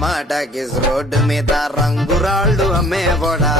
టమాటాకిస్ road మీద రంగురాళ్ళు అమ్మేవాడా.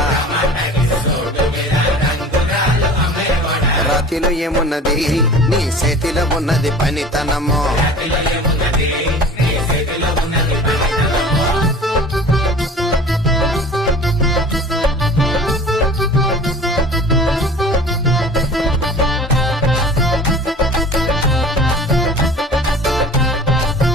రాతిలో ఏమున్నది నీ చేతిలో ఉన్నది పనితనము.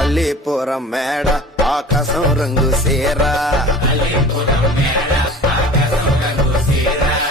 అల్లీపురం మేడ ఆకాశం రంగు సీరా.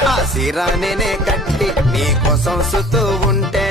ఆ సీరా నేనే కట్టి నీకోసం సుతూ ఉంటే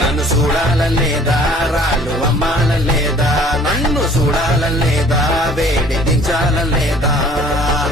నన్ను చూడాలలేదా, రాళ్ళు అమ్మాలలేదా, నన్ను చూడాలలేదా, వేడి దించాలలేదా.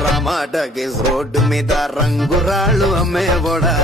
టమాటాకిస్ రోడ్డు మీద రంగురాళ్ళు అమ్మేవాడా.